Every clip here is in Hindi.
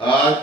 आज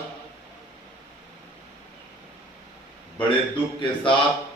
बड़े दुख के साथ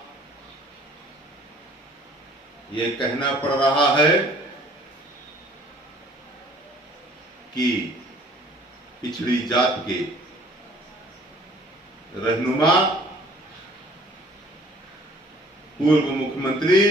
ये कहना पड़ रहा है कि पिछड़ी जात के रहनुमा पूर्व मुख्यमंत्री,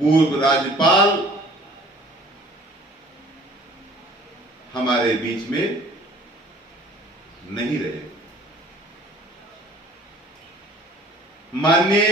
पूर्व राज्यपाल हमारे बीच में नहीं रहे। माननीय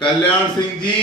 कल्याण सिंह जी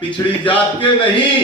पिछड़ी जात के नहीं,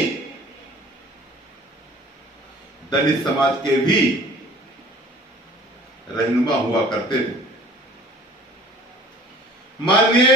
दलित समाज के भी रहनुमा हुआ करते थे। माननीय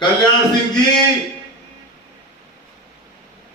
कल्याण सिंह जी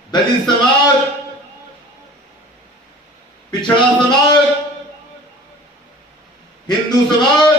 दलित समाज, पिछड़ा समाज, हिंदू समाज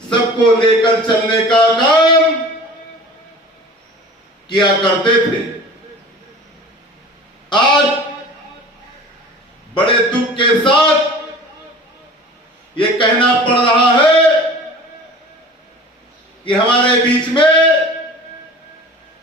सबको लेकर चलने का काम किया करते थे। आज बड़े दुख के साथ ये कहना पड़ रहा है कि हमारे बीच में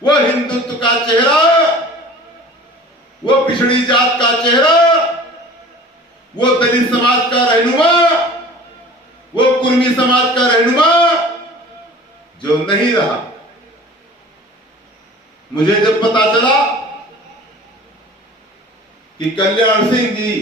वो हिंदुत्व का चेहरा, वो पिछड़ी जात का चेहरा, वो दलित समाज का रहनुमा, वो कुर्मी समाज का रहनुमा जो नहीं रहा। मुझे जब पता चला कि कल्याण सिंह जी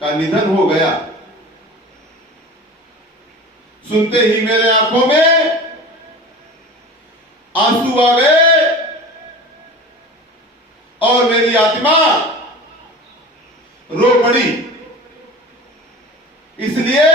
का निधन हो गया, सुनते ही मेरे आंखों में आंसू आ गए और मेरी आत्मा रो पड़ी। इसलिए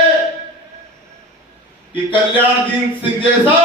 कि कल्याण सिंह जैसा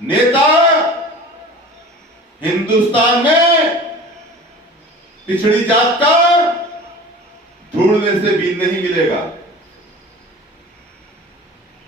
नेता हिंदुस्तान में पिछड़ी जात का ढूंढने से भी नहीं मिलेगा।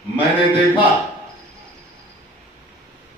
मैंने देखा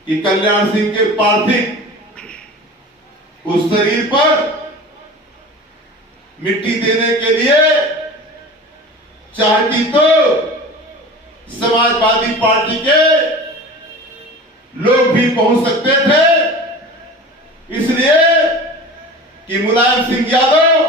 कि कल्याण सिंह के पार्थिव उस शरीर पर मिट्टी देने के लिए चाहती तो समाजवादी पार्टी के लोग भी पहुंच सकते थे, इसलिए कि मुलायम सिंह यादव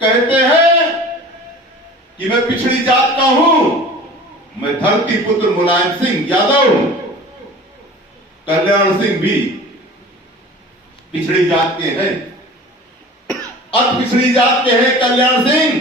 कहते हैं कि मैं पिछड़ी जात का हूं, मैं धरती पुत्र मुलायम सिंह यादव हूं। कल्याण सिंह भी पिछड़ी जात के हैं, अति पिछड़ी जात के हैं कल्याण सिंह।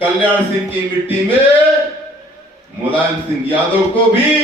कल्याण सिंह की मिट्टी में मुलायम सिंह यादव को भी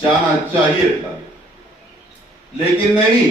जाना चाहिए था, लेकिन नहीं।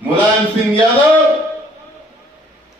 मुलायम सिंह यादव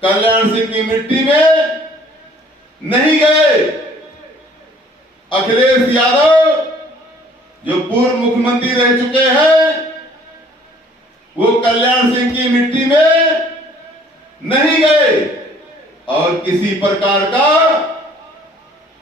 कल्याण सिंह की मिट्टी में नहीं गए। अखिलेश यादव जो पूर्व मुख्यमंत्री रह चुके हैं, वो कल्याण सिंह की मिट्टी में नहीं गए और किसी प्रकार का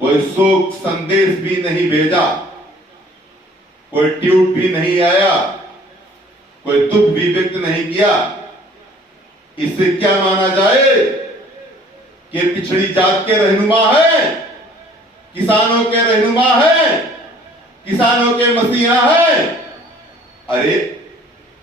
कोई शोक संदेश भी नहीं भेजा, कोई ट्वीट भी नहीं आया, कोई दुख भी व्यक्त नहीं किया। इससे क्या माना जाए कि पिछड़ी जात के रहनुमा है, किसानों के रहनुमा है, किसानों के मसीहा है। अरे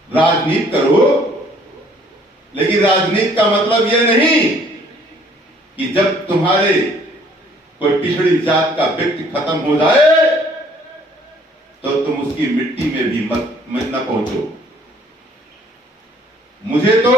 राजनीति करो, लेकिन राजनीति का मतलब यह नहीं कि जब तुम्हारे कोई पिछड़ी जात का व्यक्ति खत्म हो जाए तो तुम उसकी मिट्टी में भी मत न पहुंचो। मुझे तो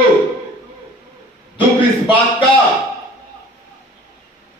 दुख इस बात का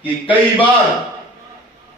कि कई बार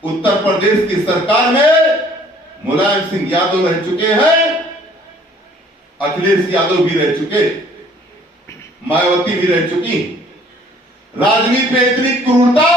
उत्तर प्रदेश की सरकार में मुलायम सिंह यादव रह चुके हैं, अखिलेश यादव भी रह चुके, मायावती भी रह चुकी। राजनीति में इतनी क्रूरता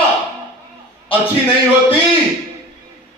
अच्छी नहीं होती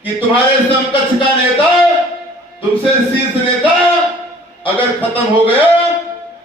कि तुम्हारे समकक्ष का नेता, तुमसे शीर्ष नेता अगर खत्म हो गया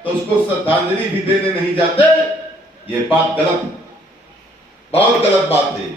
तो उसको श्रद्धांजलि भी देने नहीं जाते। ये बात गलत, बहुत गलत बात है।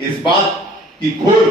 इस बात की घोर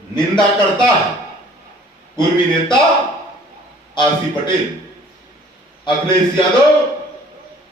निंदा करता है कुर्मी नेता आरसी पटेल। अखिलेश यादव,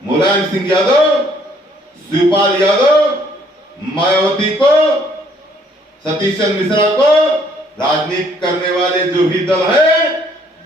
मुलायम सिंह यादव, शिवपाल यादव, मायावती को, सतीश चंद्र मिश्रा को, राजनीति करने वाले जो भी दल है,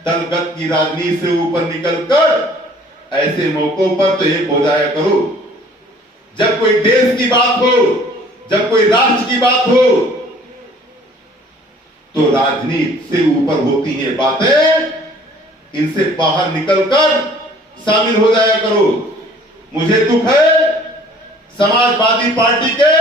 दलगत की राजनीति से ऊपर निकलकर ऐसे मौकों पर तो एक हो जाया करो। जब कोई देश की बात हो, जब कोई राष्ट्र की बात हो, तो राजनीति से ऊपर होती हैं बातें, इनसे बाहर निकलकर शामिल हो जाया करो। मुझे दुख है, समाजवादी पार्टी के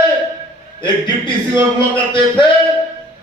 एक डिप्टी सीएम हुआ करते थे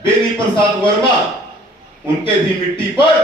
बेनी प्रसाद वर्मा, उनके भी मिट्टी पर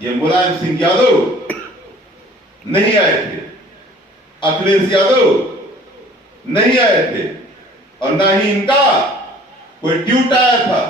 ये मुलायम सिंह यादव नहीं आए थे, अखिलेश यादव नहीं आए थे, और ना ही इनका कोई ट्वीट आया था,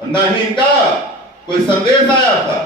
और ना ही इनका कोई संदेश आया था।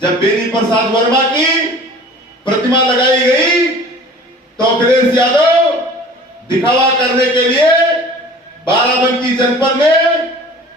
जब बेनी प्रसाद वर्मा की प्रतिमा लगाई गई तो अखिलेश यादव दिखावा करने के लिए बाराबंकी जनपद में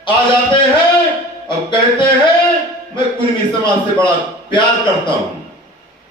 आ जाते हैं और कहते हैं मैं कुर्मी समाज से बड़ा प्यार करता हूं।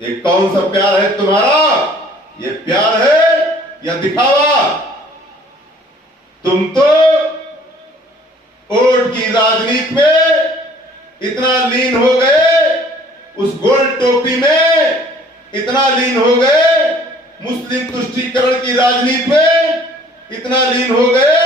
ये कौन सा प्यार है तुम्हारा? ये प्यार है या दिखावा? तुम तो वोट की राजनीति में इतना लीन हो गए, उस गोल टोपी में इतना लीन हो गए, मुस्लिम तुष्टीकरण की राजनीति में इतना लीन हो गए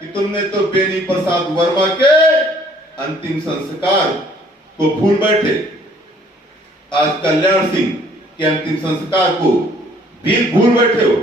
कि तुमने तो बेनी प्रसाद वर्मा के अंतिम संस्कार को भूल बैठे। आज कल्याण सिंह के अंतिम संस्कार को भी भूल बैठे हो।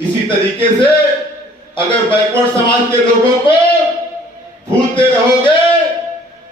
इसी तरीके से अगर बैकवर्ड समाज के लोगों को भूलते रहोगे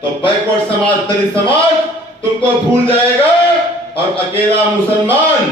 तो बैकवर्ड समाज, दलित समाज तुमको भूल जाएगा, और अकेला मुसलमान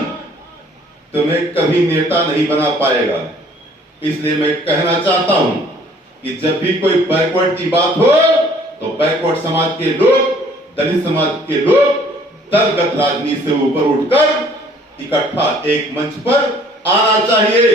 तुम्हें कभी नेता नहीं बना पाएगा। इसलिए मैं कहना चाहता हूं कि जब भी कोई बैकवर्ड की बात हो तो बैकवर्ड समाज के लोग, दलित समाज के लोग दलगत राजनीति से ऊपर उठकर इकट्ठा एक मंच पर आना चाहिए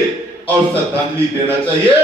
और श्रद्धांजलि देना चाहिए।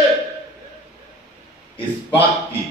इस बात की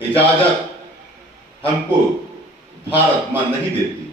इजाजत हमको भारत मां नहीं देती।